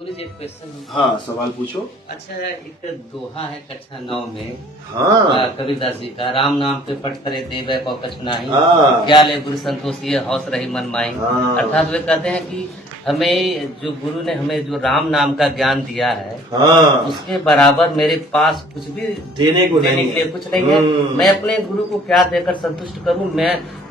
गुरु जी एक क्वेश्चन। हाँ, सवाल पूछो। अच्छा, एक दोहा है कक्षा 9 में हाँ कबीरदास जी का, राम नाम पे पट करे देवे को कछु नाही, हाँ। क्या ले गुरु संतोषी हौस रही मन माई। हाँ। अर्थात वे कहते हैं कि हमें जो गुरु ने हमें जो राम नाम का ज्ञान दिया है, हाँ, उसके बराबर मेरे पास कुछ भी देने को देने नहीं के लिए है। कुछ नहीं है। मैं अपने गुरु को क्या देकर संतुष्ट करूं, मैं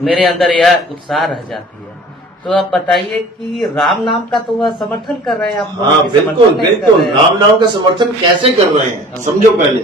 मेरे अंदर यह उत्साह रह जाती है। तो आप बताइए कि राम नाम का तो वह समर्थन कर रहे हैं आप लोग, हाँ कि बिल्कुल समर्थन नहीं कर बिल्कुल। रहे हैं? राम नाम का समर्थन कैसे कर रहे हैं समझो पहले।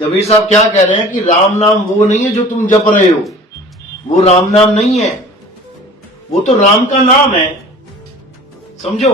कबीर साहब क्या कह रहे हैं कि राम नाम वो नहीं है जो तुम जप रहे हो, वो राम नाम नहीं है, वो तो राम का नाम है। समझो,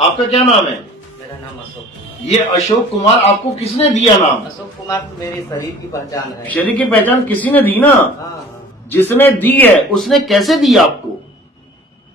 आपका क्या नाम है? मेरा नाम अशोक कुमार। ये अशोक कुमार आपको किसने दिया नाम? अशोक कुमार तो मेरे शरीर की पहचान है। शरीर की पहचान किसी ने दी ना? हाँ हाँ, जिसने दी है उसने कैसे दी आपको,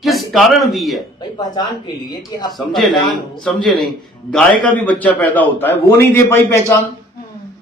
किस कारण दी है? भाई पहचान के लिए कि आप समझे नहीं, समझे नहीं। गाय का भी बच्चा पैदा होता है, वो नहीं दे पाई पहचान।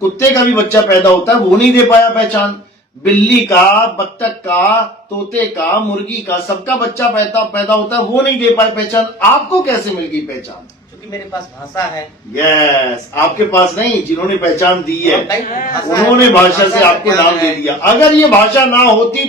कुत्ते का भी बच्चा पैदा होता है, वो नहीं दे पाया पहचान। बिल्ली का, बत्तख का, तोते का, मुर्गी का, सबका बच्चा पैदा होता है, वो नहीं दे पाए पहचान। आपको कैसे मिल गई पहचान? क्योंकि मेरे पास भाषा है। यस, आपके पास नहीं, जिन्होंने पहचान दी है भाषा उन्होंने है, भाषा से आपको ज्ञान नाम दे है। दिया। अगर ये भाषा ना होती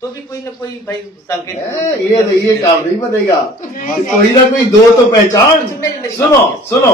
तो भी कोई ना कोई भाई संकेत ये काम नहीं बनेगा। कोई ना कोई दो तो पहचान। सुनो सुनो,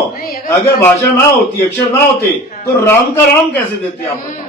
अगर भाषा ना होती, अक्षर ना होते, तो राम का राम कैसे देते आप बताओ?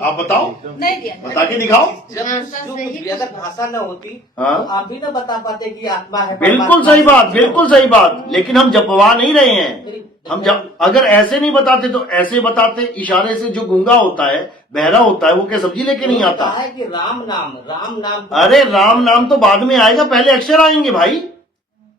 आप बताओ, नहीं दिया। बता के दिखाओ। अगर भाषा न होती हाँ। तो आप भी ना बता पाते कि आत्मा है। बिल्कुल सही बात, बिल्कुल सही बात। लेकिन हम जपवा नहीं रहे हैं। हम अगर ऐसे नहीं बताते तो ऐसे बताते। इशारे से जो गूंगा होता है, बहरा होता है, वो क्या सब्जी लेके नहीं आता है कि राम नाम। अरे राम नाम तो बाद में आएगा, पहले अक्षर आएंगे भाई,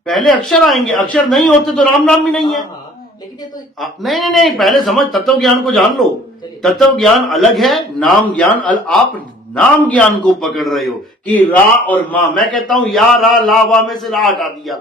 पहले अक्षर आएंगे। अक्षर नहीं होते तो राम नाम भी नहीं है। लेकिन ये तो नहीं, पहले समझ, तत्व ज्ञान को जान लो। तत्व ज्ञान अलग है, नाम ज्ञान आप नाम ज्ञान को पकड़ रहे हो कि रा और माँ। मैं कहता हूँ या रा ला वा में से रा हटा दिया,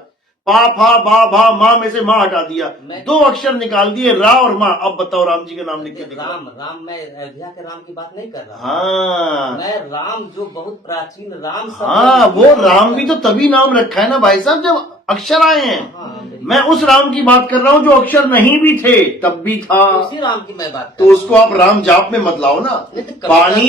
पा फा बा भा माँ में से माँ हटा दिया, दो अक्षर निकाल दिए, रा और माँ। अब बताओ राम जी का नाम लिख के दिखाओ। राम मैं अयोध्या के राम की बात नहीं कर रहा। हाँ, मैं राम जो बहुत प्राचीन राम। हाँ, वो राम भी तो तभी नाम रखा है ना भाई साहब, जब अक्षर आए हैं। मैं उस राम की बात कर रहा हूँ जो अक्षर नहीं भी थे तब भी था। उसी राम की मैं बात तो उसको आप राम जाप में मत लाओ ना। पानी,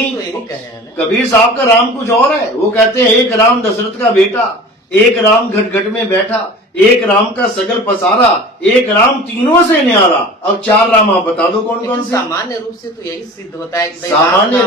कबीर साहब का राम कुछ और है। वो कहते हैं एक राम दशरथ का बेटा, एक राम घट घट में बैठा, एक राम का सगल पसारा, एक राम तीनों से न्यारा। अब चार राम आप बता दो कौन कौन से? सामान्य रूप से तो यही सिद्ध होता है कि सामान्य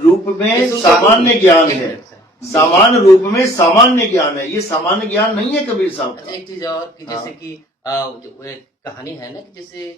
रूप में सामान्य ज्ञान है। सामान्य रूप में सामान्य ज्ञान है, ये सामान्य ज्ञान नहीं है कबीर साहब। अच्छा, एक चीज और कि जैसे कि जो एक कहानी है ना कि जैसे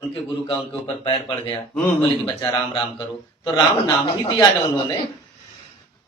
उनके गुरु का उनके ऊपर पैर पड़ गया, बोले कि बच्चा राम राम करो, तो राम नाम ही दिया ना उन्होंने।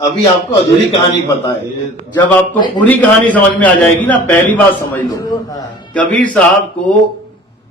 अभी आपको अधूरी कहानी पता है, जब आपको पूरी कहानी समझ में आ जाएगी ना, पहली बात समझ लो। कबीर साहब को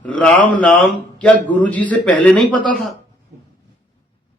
राम नाम क्या गुरुजी से पहले नहीं पता था?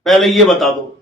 पहले ये बता दो।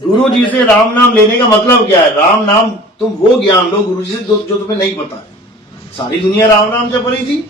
गुरु जी से राम नाम लेने का मतलब क्या है? राम नाम तुम वो ज्ञान लो गुरु जी से जो तुम्हें नहीं पता है। सारी दुनिया राम नाम जप रही थी,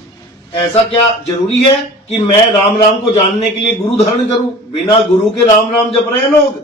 ऐसा क्या जरूरी है कि मैं राम राम को जानने के लिए गुरु धारण करूं? बिना गुरु के राम राम जप रहे हैं लोग।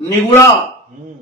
निगुड़ा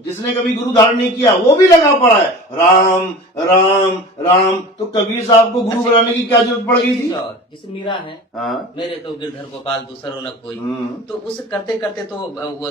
जिसने कभी गुरु धारण नहीं किया वो भी लगा पड़ा है राम राम राम। तो कबीर साहब को गुरु बनाने की क्या जरूरत पड़ गई थी? जैसे मीरा है, हाँ? मेरे तो गिरधर गोपाल दूसरो न कोई, तो उस करते करते तो वो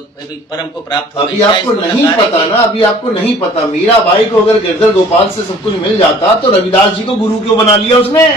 परम को प्राप्त हो गई। अभी आपको नहीं पता ना, अभी आपको नहीं पता। मीरा बाई को अगर गिरधर गोपाल से सब कुछ मिल जाता तो रविदास जी को गुरु क्यों बना लिया उसने?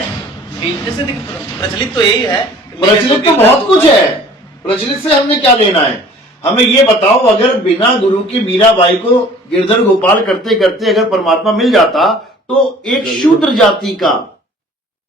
जैसे प्रचलित तो यही है, प्रचलित तो बहुत कुछ है। प्रचलित से हमने क्या लेना है? हमें ये बताओ, अगर बिना गुरु की मीराबाई को गिरधर गोपाल करते करते अगर परमात्मा मिल जाता तो एक शूद्र जाति का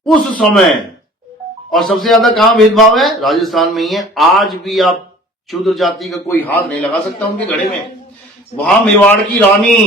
उस समय, और सबसे ज्यादा कहां भेदभाव है? राजस्थान में ही है। आज भी आप शूद्र जाति का कोई हाथ नहीं लगा सकता उनके घड़े में। वहां मेवाड़ की रानी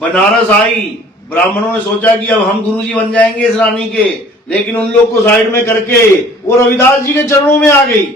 बनारस आई, ब्राह्मणों ने सोचा कि अब हम गुरुजी बन जाएंगे इस रानी के, लेकिन उन लोग को साइड में करके वो रविदास जी के चरणों में आ गई।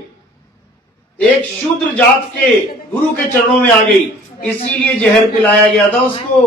एक शूद्र जात के गुरु के चरणों में आ गई, इसीलिए जहर पिलाया गया था उसको।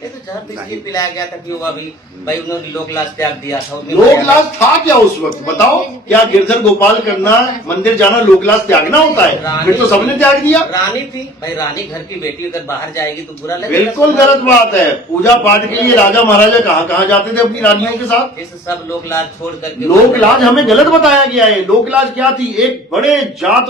ये तो जहर तो इसलिए पिलाया गया था कि वो अभी भाई उन्होंने लोकलाज त्याग दिया था। लोकलाज था क्या उस वक्त, बताओ? क्या गिरधर गोपाल करना, मंदिर जाना लोकलाज त्यागना होता है? फिर तो सबने त्याग दिया। रानी थी भाई, रानी घर की बेटी अगर बाहर जाएगी तो बुरा लगेगा। बिल्कुल गलत बात है। पूजा पाठ के लिए राजा महाराजा कहाँ जाते थे अपनी रानियों के साथ? इस सब लोकलाज छोड़ करके लोकलाज हमें गलत बताया गया है। लोकलाज क्या थी? एक बड़े जात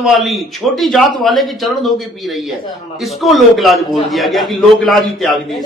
वाली छोटी जात वाले के चरण धो के पी रही है, इसको लोकलाज बोल दिया गया कि लोकलाज ही त्याग दी,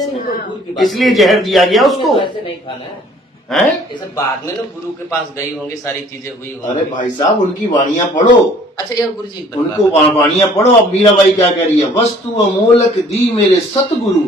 इसलिए जहर दिया गया उसको। ऐसे नहीं खाना है ये सब बाद में ना गुरु के पास गई होंगी, सारी चीजें हुई होंगी। अरे भाई साहब, उनकी वाणियां पढ़ो। अच्छा यार गुरु जी उनको वाणियां पढ़ो। अब मीराबाई क्या कह रही है? वस्तु अमोलक दी मेरे सतगुरु,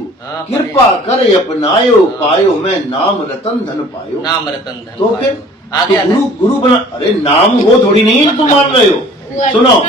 कृपा करे अपनायो, पायो मैं नाम रतन धन पायो। नाम रतन धन तो फिर आगे तो गुरु बना। अरे नाम वो थोड़ी नहीं है जो तुम मान रहे हो। सुनो,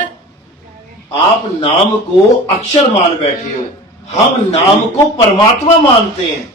आप नाम को अक्षर मान बैठे हो, हम नाम को परमात्मा मानते हैं।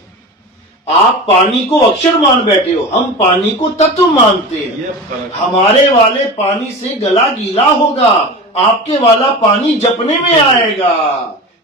आप पानी को अक्षर मान बैठे हो, हम पानी को तत्व मानते हैं। हमारे वाले पानी से गला गीला होगा, आपके वाला पानी जपने में आएगा।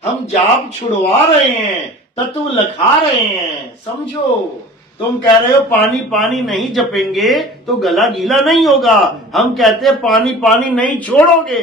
हम जाप छुड़वा रहे हैं, तत्व लखा रहे हैं, समझो। तुम कह रहे हो पानी पानी नहीं जपेंगे तो गला गीला नहीं होगा। हम कहते हैं पानी पानी नहीं छोड़ोगे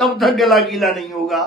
तब तक गला गीला नहीं होगा।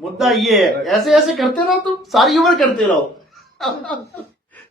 मुद्दा ये है। ऐसे ऐसे करते रहो, तुम सारी उम्र करते रहो।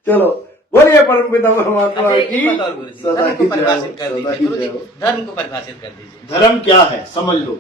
चलो बोलिए परम पिता परमात्मा की सदा की जय। धर्म को परिभाषित कर दीजिए। धर्म क्या है समझ लो।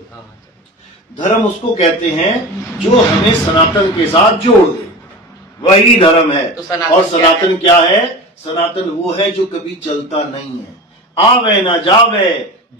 धर्म उसको कहते हैं जो हमें सनातन के साथ जोड़ दे, वही धर्म है। तो सनातन और सनातन क्या है? सनातन वो है जो कभी चलता नहीं है। आवे ना जावे,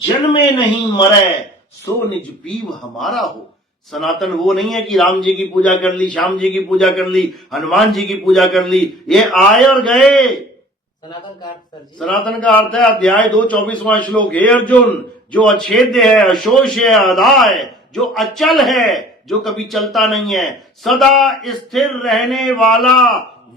जन्मे नहीं मरे, सो निज पीव हमारा हो। सनातन वो नहीं है कि राम जी की पूजा कर ली, श्याम जी की पूजा कर ली, हनुमान जी की पूजा कर ली, ये आए और गए। सनातन का अर्थ सर जी? सनातन का अर्थ है अध्याय 2 24वां श्लोक, हे अर्जुन, जो अछेद्य है, अशोष है, अदा है, जो अचल है, जो कभी चलता नहीं है, सदा स्थिर रहने वाला,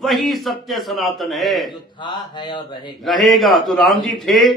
वही सत्य सनातन है। जो था है और रहेगा। तो राम जी थे,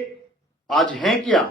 आज हैं क्या?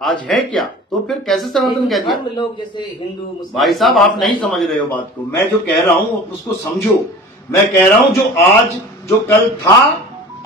आज है क्या? तो फिर कैसे सनातन कह दिया? लोग जैसे हिंदू मुस्लिम। भाई साहब, आप नहीं समझ रहे हो बात को। मैं जो कह रहा हूं उसको समझो। मैं कह रहा हूं जो आज, जो कल था,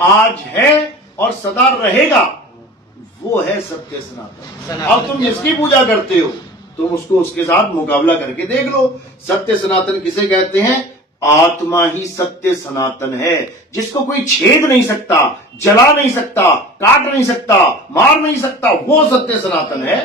आज है और सदा रहेगा, वो है सत्य सनातन। अब तुम जिसकी पूजा करते हो तुम उसको उसके साथ मुकाबला करके देख लो। सत्य सनातन किसे कहते हैं? आत्मा ही सत्य सनातन है, जिसको कोई छेद नहीं सकता, जला नहीं सकता, काट नहीं सकता, मार नहीं सकता, वो सत्य सनातन है।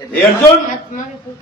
अर्जुन,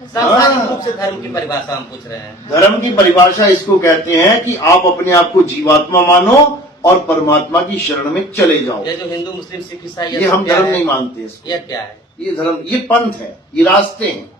सांसारिक रूप से धर्म की परिभाषा हम पूछ रहे हैं। धर्म की परिभाषा इसको कहते हैं कि आप अपने आप को जीवात्मा मानो और परमात्मा की शरण में चले जाओ। ये जो हिंदू मुस्लिम सिख ईसाई, ये हम धर्म नहीं मानते इसको। ये क्या है? ये धर्म, ये पंथ है, ये रास्ते हैं,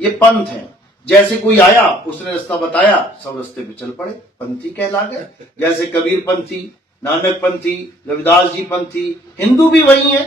ये पंथ है। जैसे कोई आया, उसने रास्ता बताया, सब रास्ते पे चल पड़े, पंथी कहला गए। जैसे कबीर पंथी, नानक पंथी, रविदास जी पंथी। हिंदू भी वही है।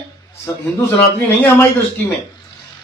हिंदू सनातनी नहीं है हमारी दृष्टि में।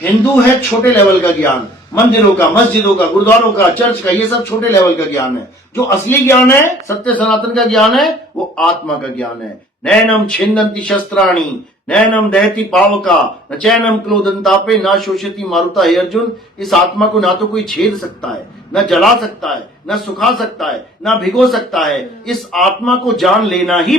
हिंदू है छोटे लेवल का ज्ञान, मंदिरों का, मस्जिदों का, गुरुद्वारों का, चर्च का, ये सब छोटे लेवल का ज्ञान है। जो असली ज्ञान है, सत्य सनातन का ज्ञान है, वो आत्मा का ज्ञान है। नैनम छिन्दन्ति शस्त्राणि, नैनम दहति पावका, न चैनम क्लोदंतापे, न शोषति मारुता। हे अर्जुन, इस आत्मा को ना तो कोई छेद सकता है, न जला सकता है, न सुखा सकता है, न भिगो सकता है। इस आत्मा को जान लेना ही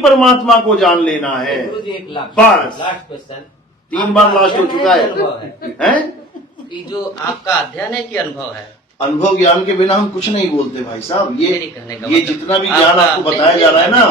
परमात्मा को जान लेना है। बस, लास्ट क्वेश्चन, 3 बार लास्ट हो चुका है। ये जो आपका अध्ययन है कि अनुभव है? अनुभव ज्ञान के बिना हम कुछ नहीं बोलते भाई साहब। ये जितना भी ज्ञान आपको बताया जा रहा है ना,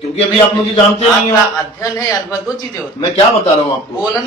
क्योंकि अभी आप मुझे जानते नहीं हो। अध्ययन है अनुभव, दो चीजें होती हैं। मैं क्या बता रहा हूँ आपको, बोलना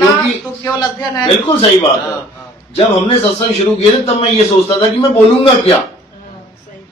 तो केवल अध्ययन है। बिल्कुल सही बात है। जब हमने सत्संग शुरू किए थे तब मैं ये सोचता था कि मैं बोलूंगा क्या,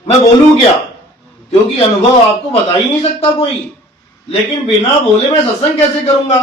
मैं बोलूं क्या, क्योंकि अनुभव आपको बता ही नहीं सकता कोई। लेकिन बिना बोले मैं सत्संग कैसे करूंगा?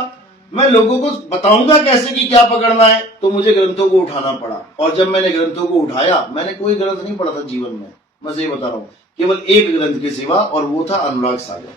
मैं लोगों को बताऊंगा कैसे कि क्या पकड़ना है? तो मुझे ग्रंथों को उठाना पड़ा। और जब मैंने ग्रंथों को उठाया, मैंने कोई ग्रंथ नहीं पढ़ा था जीवन में, मैं सही बता रहा हूँ, केवल एक ग्रंथ के सिवा, और वो था अनुराग सागर।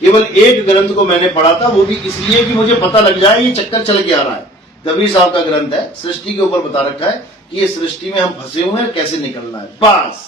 केवल एक ग्रंथ को मैंने पढ़ा था, वो भी इसलिए कि मुझे पता लग जाए ये चक्कर चल के आ रहा है। कबीर साहब का ग्रंथ है, सृष्टि के ऊपर बता रखा है कि ये सृष्टि में हम फंसे हुए हैं, कैसे निकलना है, बस।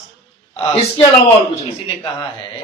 इसके अलावा और कुछ नहीं। किसी ने कहा है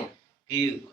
कि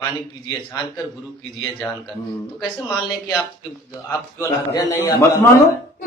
पानी कीजिए छान कर, गुरु कीजिए जानकर। तो कैसे मान लें कि आप केवल अध्ययन नहीं? मत मानो।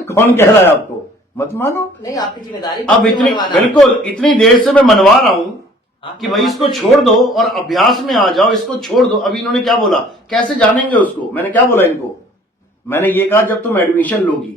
कौन कह रहा है आपको मत मानो? नहीं, आपकी जिम्मेदारी। अब इतनी, बिल्कुल इतनी देर से मैं मनवा रहा हूँ कि भाई इसको छोड़ दो और अभ्यास में आ जाओ, इसको छोड़ दो। अभी इन्होंने क्या बोला, कैसे जानेंगे उसको? मैंने क्या बोला इनको? मैंने ये कहा जब तुम एडमिशन लोगी,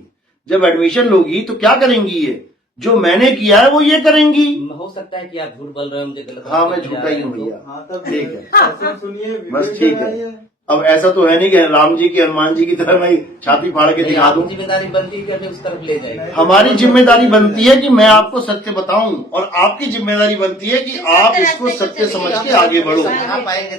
जब एडमिशन लोगी तो क्या करेंगी? ये जो मैंने किया है वो ये करेंगी। हो सकता है कि आप झूठ बोल रहे हो, मुझे गलत। हाँ, मैं झूठा ही हूँ भैया। हाँ, तब ठीक है, सुनिए, बस ठीक है। अब ऐसा तो है नहीं कि राम जी की, हनुमान जी की तरह मैं छाती फाड़ के दिखा दूं। जिम्मेदारी बनती है कि हमें उस तरफ ले जाए। हमारी जिम्मेदारी बनती है कि मैं आपको सत्य बताऊं, और आपकी जिम्मेदारी बनती है कि आप इसको सत्य समझ के आगे बढ़ो।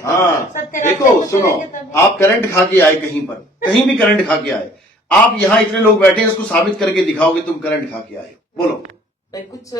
हाँ, देखो सुनो, आप करंट खा के आए कहीं पर, कहीं भी करंट खा के आए, आप यहाँ इतने लोग बैठे हैं, इसको साबित करके दिखाओगे तुम करंट खा के आए, बोलो। कुछ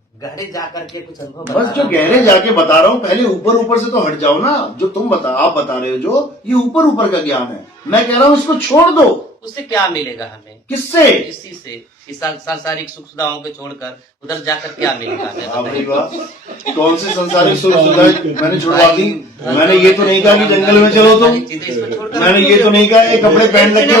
गहरे जा करके कुछ अनुभव बस जो गहरे जाके बता रहा हूँ, पहले ऊपर ऊपर से तो हट जाओ ना। जो तुम आप बता रहे हो, जो ये ऊपर ऊपर का ज्ञान है, मैं कह रहा हूँ इसको छोड़ दो। उससे क्या मिलेगा हमें? किससे? इसी से, इस सांसारिक सुख सुविधाओं को छोड़कर उधर जाकर क्या मिलेगा हमें? कौन से संसारिक सुख सुविधाएं मैंने छुड़वा दी? मैंने ये तो नहीं कहा कि जंगल में चलो तुम, मैंने ये तो नहीं कहा ये कपड़े पहन रखे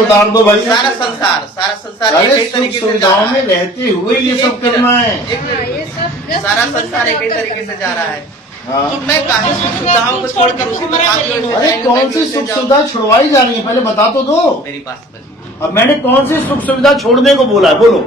उतार दो भाई। सारा संसार अरे सुख सुविधाओं में रहते हुए ये सब करना है। सारा संसार एक ही तरीके से जा रहा है। हाँ। तो मैं काफी सुख सुविधाओं को छोड़कर उसी पर आगे बढ़ अरे जाएंगे। कौन सी सुख सुविधा छुड़वाई जा रही है, पहले बता तो दो। मेरी पास अब मैंने कौन सी सुख सुविधा छोड़ने को बोला है, बोलो।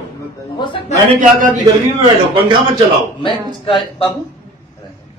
हो सकता मैंने क्या कहा कि गर्मी में बैठो, पंखा मत चलाओ। मैं कुछ बाबू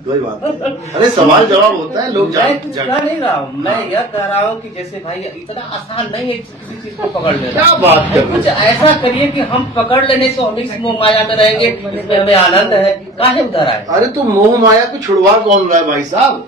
कोई बात नहीं, अरे सवाल जवाब होता है, लोग मैं कुछ कह नहीं रहा हूँ। मैं यह कह रहा हूँ कि जैसे भाई इतना आसान नहीं है किसी चीज को पकड़ लेना। क्या बात कर रहे कुछ ऐसा करिए कि हम पकड़ लेने से हम इस मोह माया में रहेंगे, इसमें हमें आनंद है। काहे उधर आए? अरे तो मोह माया को छुड़वा कौन रहा है भाई साहब?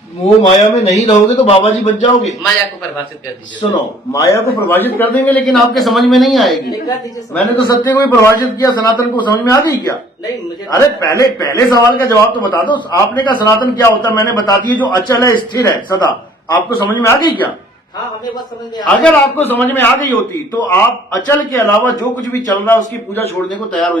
मोह माया में नहीं रहोगे तो बाबा जी बच जाओगे। माया को परिभाषित कर दीजिए। सुनो, माया को परिभाषित कर देंगे लेकिन आपके समझ में नहीं आएगी। कर दीजिए। मैंने तो सत्य को ही परिभाषित किया, सनातन को समझ में आ गई क्या? नहीं मुझे। अरे पहले सवाल का जवाब तो बता दो। आपने कहा सनातन क्या होता है, मैंने बता दिया जो अचल है, स्थिर है सदा। आपको समझ में आ गई क्या? हाँ, हमें बस समझ में अगर आपको समझ में आ गई होती तो आप अचल के अलावा जो कुछ भी चल रहा है उसकी पूजा छोड़ने को तैयार हो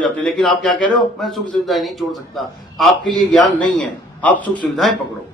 जाते। लेकिन आप क्या कह रहे हो, मैं सुख सुविधाएं नहीं छोड़ सकता। आपके लिए ज्ञान नहीं है, आप सुख सुविधाएं पकड़ो।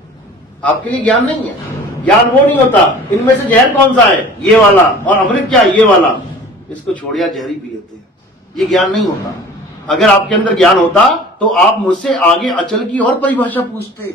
आपके लिए ज्ञान नहीं है। ज्ञान वो नहीं होता, इनमें से जहर कौन सा है, ये वाला, और अमृत क्या है, ये वाला। इसको छोड़ या जहर ही पी लेते हैं। ये ज्ञान नहीं होता। अगर आपके अंदर ज्ञान होता तो आप मुझसे आगे अचल की और परिभाषा पूछते।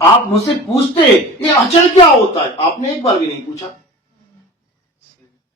आप मुझसे पूछते ये अचल क्या होता है, आपने एक बार भी नहीं पूछा।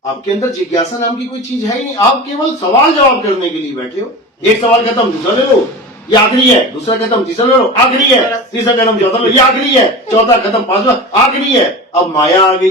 आपके अंदर जिज्ञासा नाम की कोई चीज है ही नहीं। आप केवल सवाल जवाब करने के लिए बैठे हो। एक सवाल खत्म, दूसरा ले लो, ये आखिरी है। दूसरा खत्म, तीसरा ले लो, आखिरी है। तीसरा खत्म, चौथा लो, ये आखिरी है। चौथा खत्म, पांचवा आखिरी है। अब माया आ गई।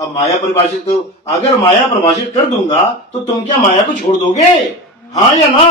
अब माया परिभाषित करो। अगर माया परिभाषित कर दूंगा तो तुम क्या माया को छोड़ दोगे, हाँ या ना?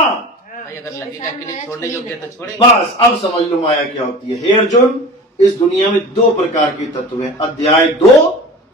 भाई अगर लगेगा कि नहीं छोड़ने योग्य तो छोड़ेंगे। बस अब समझ लो माया क्या होती है। हे अर्जुन, इस दुनिया में दो प्रकार के तत्व हैं। अध्याय 2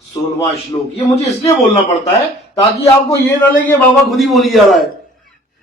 16वां श्लोक। ये मुझे इसलिए बोलना पड़ता है ताकि आपको ये ना लगे बाबा खुद ही बोली जा रहा है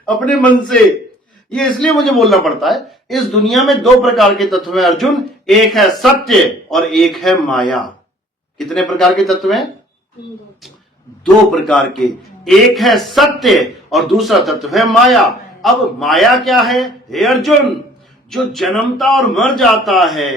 अपने मन से। ये इसलिए मुझे बोलना पड़ता है। इस दुनिया में दो प्रकार के तत्व हैं अर्जुन, एक है सत्य और एक है माया। कितने प्रकार के तत्व हैं? 2 प्रकार के। एक है सत्य और दूसरा तत्व है माया। अब माया क्या है? हे अर्जुन, जो जन्मता और मर जाता है,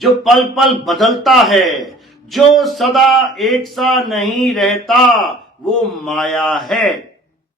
जो पल पल बदलता है, जो सदा एक सा नहीं रहता, वो माया है।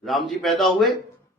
राम जी पैदा हुए,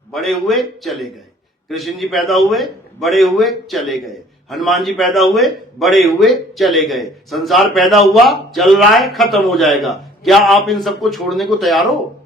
बड़े हुए, चले गए। कृष्ण जी पैदा हुए, बड़े हुए, चले गए। हनुमान जी पैदा हुए, बड़े हुए, चले गए। संसार पैदा हुआ, चल रहा है, खत्म हो जाएगा। क्या आप इन सबको छोड़ने को तैयार हो,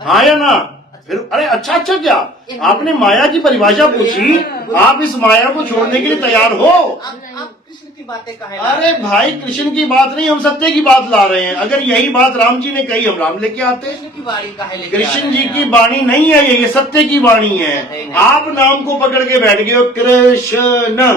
हाँ या ना? फिर अरे अच्छा क्या आपने माया की परिभाषा पूछी, आप इस माया को छोड़ने के लिए तैयार हो? आप कृष्ण की बातें कहे? अरे भाई, कृष्ण की बात नहीं, हम सत्य की बात ला रहे हैं। अगर यही बात राम जी ने कही, हम राम लेके आते। कृष्ण की वाणी कहे लेके कृष्ण जी की वाणी नहीं है ये सत्य की वाणी है। आप नाम को पकड़ के बैठ गए हो, कृष्ण।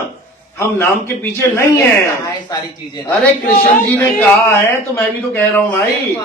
हम नाम के पीछे नहीं है सारी चीजें। अरे कृष्ण जी ने कहा है तो मैं भी तो कह रहा हूँ भाई,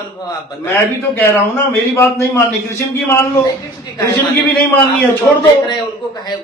मैं भी तो कह रहा हूँ ना। मेरी बात नहीं माननी, कृष्ण की मान लो। कृष्ण की भी नहीं माननी है, छोड़ दो।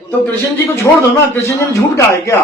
तो कृष्ण जी को छोड़ दो ना। कृष्ण जी ने झूठ कहा है क्या?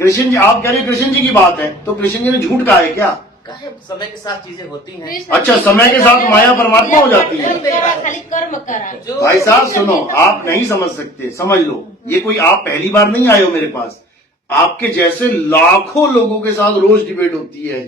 कृष्ण जी, आप कह रहे हो कृष्ण जी की बात है, तो कृष्ण जी ने झूठ कहा है क्या? समय के साथ चीजें होती हैं। अच्छा, समय के साथ माया परमात्मा हो जाती है। खाली कर्म करा। भाई साहब सुनो, आप नहीं समझ सकते, समझ लो। ये कोई आप पहली बार नहीं आए हो मेरे पास। आपके जैसे लाखों लोगों के साथ रोज डिबेट होती है,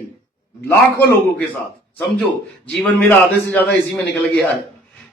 लाखों लोगों के साथ। समझो, जीवन मेरा आधे से ज्यादा इसी में निकल गया है,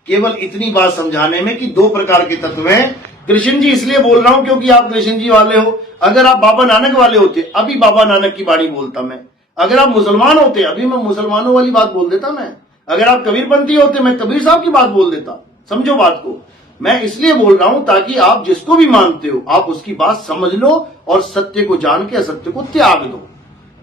केवल इतनी बात समझाने में कि 2 प्रकार के तत्व हैं, कृष्ण जी इसलिए बोल रहा हूं क्योंकि आप कृष्ण जी वाले हो। अगर आप बाबा नानक वाले होते अभी बाबा नानक की बाणी बोलता मैं। अगर आप मुसलमान होते अभी मैं मुसलमानों वाली बात बोल देता मैं। अगर आप कबीरपंथी होते मैं कबीर साहब की बात बोल देता। समझो बात को। मैं इसलिए बोल रहा हूं ताकि आप जिसको भी मानते हो आप उसकी बात समझ लो और सत्य को जान के असत्य को त्याग दो।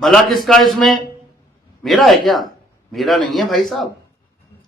भला किसका इसमें? मेरा है क्या? मेरा नहीं है भाई साहब।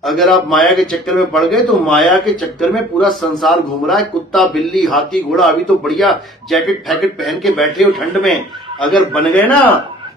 अगर आप माया के चक्कर में पड़ गए तो माया के चक्कर में पूरा संसार घूम रहा है। कुत्ता बिल्ली हाथी घोड़ा अभी तो बढ़िया जैकेट फैकेट पहन के बैठे हो ठंड में। अगर बन गए ना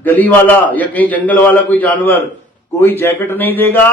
गली वाला या कहीं जंगल वाला कोई जानवर, कोई जैकेट नहीं देगा,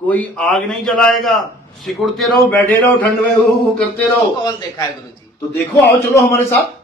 कोई आग नहीं जलाएगा, सिकुड़ते रहो बैठे रहो ठंड में करते रहो। कौन देखा है गुरुजी? तो देखो आओ चलो हमारे साथ।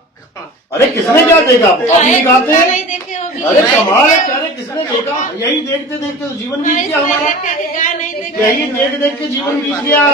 अरे किसने क्या देखा? आप नहीं गाते? नहीं देखे वो भी। अरे कमाल है। अरे किसने देखा? यही देखते देखते तो जीवन बीत गया हमारा। नहीं देखे। यही देख देख के जीवन बीत गया।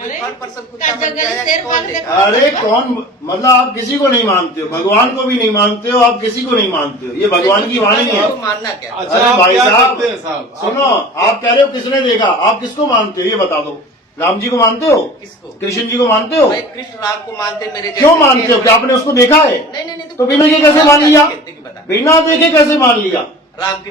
शेर पाग देखा। अरे कौन? मतलब आप किसी को नहीं मानते हो, भगवान को भी नहीं मानते हो, आप किसी को नहीं मानते हो। ये भगवान की वाणी है। मानना क्या? अरे भाई साहब सुनो, आप कह रहे हो किसने देखा, आप किसको मानते हो ये बता दो। राम जी को मानते हो? किसको? कृष्ण जी को मानते हो? भाई कृष्ण राम को मानते मेरे क्यों मानते हो? क्या आपने उसको देखा है? नहीं तो बिना देखे कैसे मान लिया? बता। बिना देखे कैसे मान लिया? राम के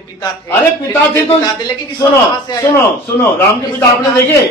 पिता थे। अरे पिता थे तो लेकिन सुनो सुनो सुनो, राम के पिता आपने देखे?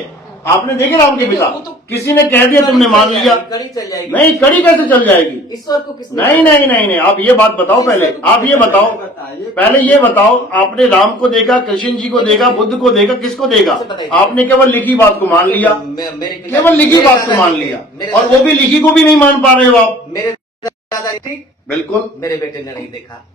आपने देखे राम के पिता? किसी ने कह दिया तुमने मान लिया? कड़ी चल जाएगी। नहीं, कड़ी कैसे चल जाएगी? ईश्वर को किसने? नहीं नहीं नहीं नहीं, आप ये बात बताओ पहले। आप ये बताओ पहले, ये बताओ आपने राम को देखा, कृष्ण जी को देखा, बुद्ध को देखा, किसको देखा? आपने केवल लिखी बात को मान लिया, केवल लिखी बात को मान लिया, और वो भी लिखी को भी नहीं मान पा रहे हो आप। मेरे दादाजी ठीक, बिल्कुल मेरे बेटे ने नहीं देखा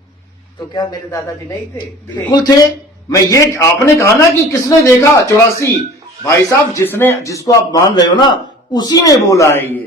तो क्या मेरे दादाजी नहीं थे? बिल्कुल थे। मैं ये आपने कहा ना कि किसने देखा 84। भाई साहब जिसको आप मान रहे हो ना उसी ने बोला है। ये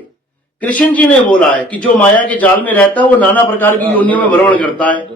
कृष्ण जी ने बोला है कि जो माया के जाल में रहता है वो नाना प्रकार की योनियों में भ्रमण करता है।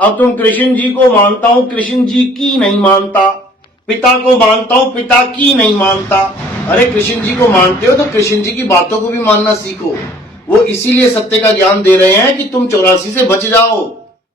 अब तुम कृष्ण जी को मानता हूं, कृष्ण जी की नहीं मानता। पिता को मानता हूं, पिता की नहीं मानता। अरे कृष्ण जी को मानते हो तो कृष्ण जी की बातों को भी मानना सीखो। वो इसीलिए सत्य का ज्ञान दे रहे हैं कि तुम 84 से बच जाओ।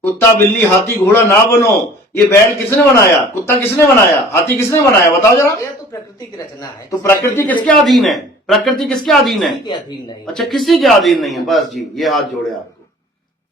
कुत्ता बिल्ली हाथी घोड़ा ना बनो। ये बैल किसने बनाया? कुत्ता किसने बनाया? हाथी किसने बनाया? बताओ जरा। यह तो प्रकृति की रचना है। तो प्रकृति किसके अधीन है? प्रकृति किसके अधीन है? किसी के अधीन नहीं। अच्छा, किसी के अधीन नहीं है। बस जी, ये हाथ जोड़े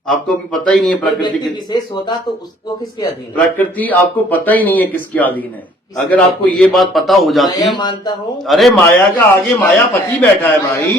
आपको भी पता ही नहीं है प्रकृति व्यक्ति विशेष होता तो उसको किसके अधीन है? प्रकृति आपको पता ही नहीं है किसके अधीन है। अगर आपको ये बात पता हो जाती, मैं मानता हूँ। अरे माया का आगे माया पति बैठा है भाई,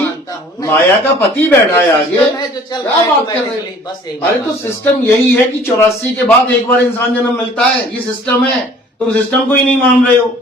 माया का पति बैठा है आगे। क्या बात कर रहे हैं? अरे तो सिस्टम यही है कि 84 के बाद एक बार इंसान जन्म मिलता है। ये सिस्टम है, तुम सिस्टम को ही नहीं मान रहे हो।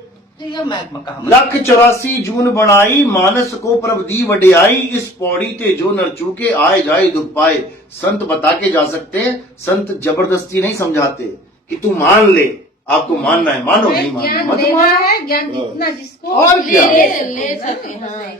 लख 84 जून बनाई, मानस को प्रभ दी वडियाई। इस पौड़ी ते जो नर चूके, आए जाए दुख पाए। संत बता के जा सकते हैं, संत जबरदस्ती नहीं समझाते कि तू मान ले। आपको मानना है मानो, नहीं मानना मत मानो। है ज्ञान जितना जिसको और क्या? ले सके। हाँ।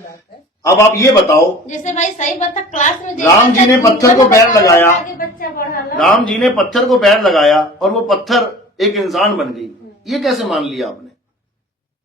अब आप ये बताओ, जैसे भाई सही बात है, क्लास में राम जी ने पत्थर को पैर लगाया, आगे बच्चा बढ़ा ला। राम जी ने पत्थर को पैर लगाया और वो पत्थर एक इंसान बन गई। ये कैसे मान लिया आपने?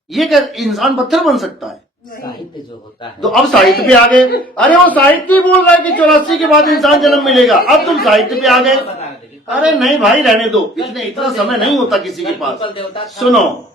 ये कैसे इंसान पत्थर बन सकता है? साहित्य जो होता है तो अब साहित्य पे आ गए। अरे वो साहित्य ही बोल रहा है कि 84 के बाद इंसान जन्म मिलेगा। अब तुम साहित्य पे आ गए। अरे नहीं भाई, रहने दो। इतना समय नहीं होता किसी के पास।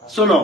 सुनो,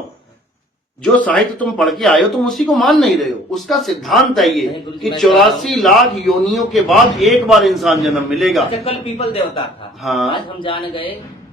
जो साहित्य तुम पढ़ के आए हो तुम उसी को मान नहीं रहे हो। उसका सिद्धांत है ये कि 84 लाख योनियों के बाद एक बार इंसान जन्म मिलेगा। कल पीपल देवता था। हाँ। आज हम जान गए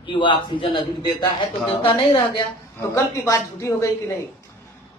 कि वो ऑक्सीजन अधिक देता है तो हाँ। देवता नहीं रह गया। तो कल की बात झूठी हो गई कि नहीं?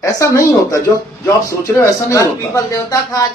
ऐसा नहीं होता। जो आप सोच रहे हो ऐसा नहीं कल होता। पीपल देवता था आज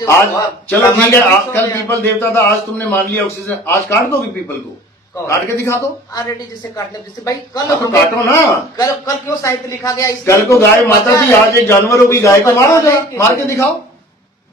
चलो ठीक है, कल पीपल देवता था, आज तुमने मान लिया ऑक्सीजन। आज काट दोगे पीपल को? काट के दिखा दो। ऑलरेडी जिसे काटने, जैसे भाई कल तो काटो ना। कल क्यों साहित्य लिखा गया? कल को गाय माता थी, आज एक जानवर होगी। गाय को मारो जरा, मार के दिखाओ।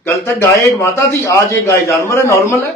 कल तक गाय एक माता थी, आज एक गाय जानवर है, नॉर्मल है।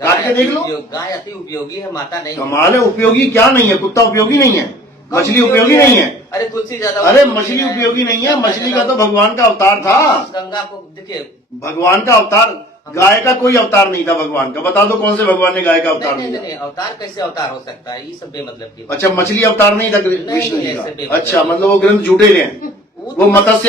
काट के देख लो। गाय अति उपयोगी है, माता नहीं। कमाल है, उपयोगी क्या नहीं है? कुत्ता उपयोगी नहीं है? मछली उपयोगी नहीं है? अरे तुलसी ज्यादा। अरे मछली उपयोगी नहीं है? मछली का तो भगवान का अवतार था। गंगा को देखिए, भगवान का अवतार। गाय का कोई अवतार नहीं था भगवान का। बता दो कौन से भगवान ने गाय का अवतार नहीं, दिया? नहीं, अवतार कैसे अवतार हो सकता है? ये सब बेमतलब की। अच्छा, मछली अवतार नहीं था विष्णु जी नहीं, का? अच्छा, मतलब वो ग्रंथ झूठे हैं। वो मत्स्य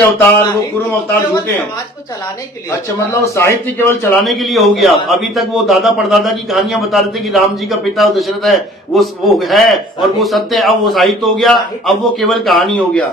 अवतार, वो कुरुम अवतार झूठे हैं। समाज को चलाने के लिए। अच्छा, मतलब साहित्य केवल चलाने के लिए हो गया। अभी तक वो दादा परदादा की कहानियां बता रहे थे कि राम जी का पिता दशरथ है, वो है और वो सत्य है। अब वो साहित्य हो गया, अब वो केवल कहानी हो गया।